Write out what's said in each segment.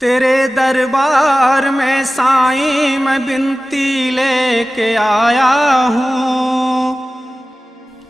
तेरे दरबार में साईं मैं बिनती लेके आया हूँ,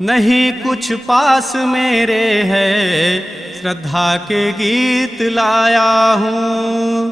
नहीं कुछ पास मेरे है श्रद्धा के गीत लाया हूँ।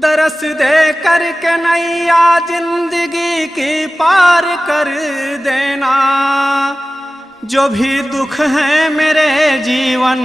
दरस दे करके नैया जिंदगी की पार कर देना, जो भी दुख है मेरे जीवन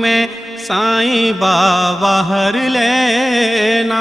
में साईं बाबा हर लेना।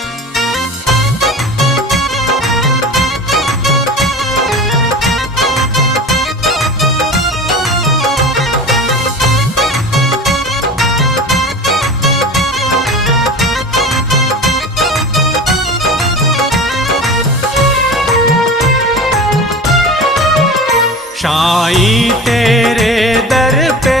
साईं तेरे दर पे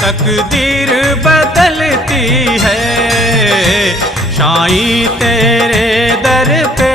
तकदीर बदलती है, साईं तेरे दर पे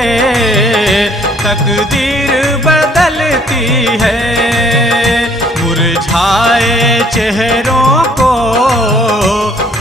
तकदीर बदलती है। मुरझाए चेहरों को,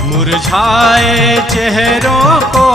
मुरझाए चेहरों को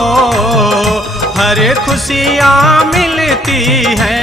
हर खुशियाँ मिलती है।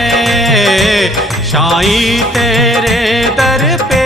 साईं तेरे दर पे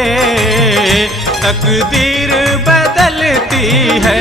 तकदीर बदलती है।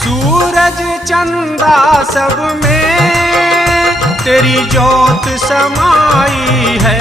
सूरज चंदा सब में तेरी जोत समाई है।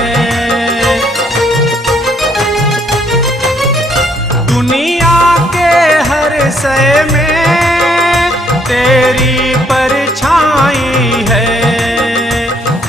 दुनिया के हर शय में तेरी परछाई है।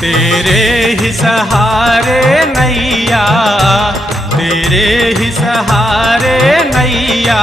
तेरे ही सहारे नैया, तेरे ही सहारे नैया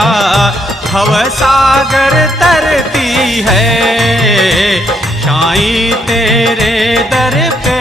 भव सागर तरती है। साईं तेरे दर पे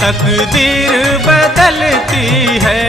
तकदीर बदलती है।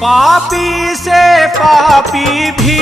पापी से पापी भी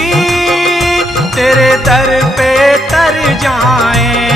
तेरे दर पे तर जाएं।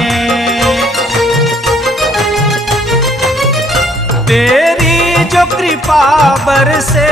तेरी जो कृपा बरसे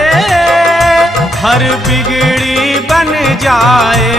हर बिगड़ी बन जाए।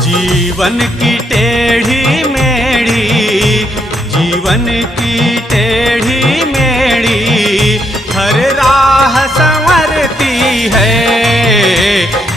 जीवन की टेढ़ी मेढ़ी, जीवन की टेढ़ी मेढ़ी हर राह संवरती है।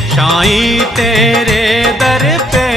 साईं तेरे दर पे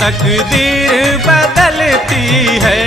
तकदीर बदलती है।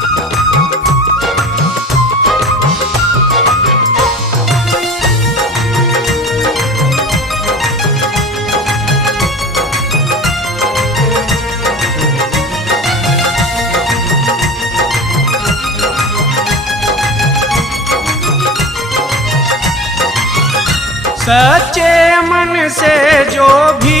सच्चे मन से जो भी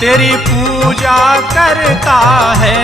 तेरी पूजा करता है,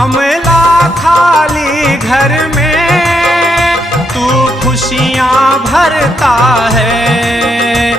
अमला खाली घर में तू खुशियाँ भरता है।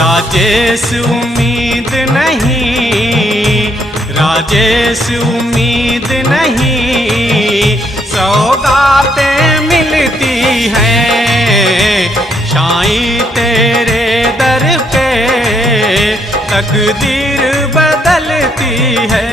राजेश उम्मीद नहीं, राजेश उम्मीद नहीं, सौगातें मिलती हैं साईं तेरे दर पे, तकदीर बदलती है।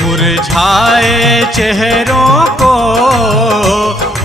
मुरझाए चेहरों को,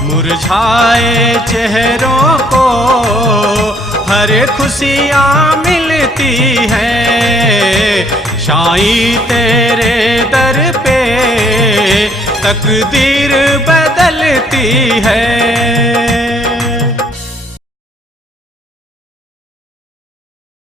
मुरझाए चेहरों को हर खुशियाँ मिलती हैं साईं तेरे दर पे, तकदीर बदलती है।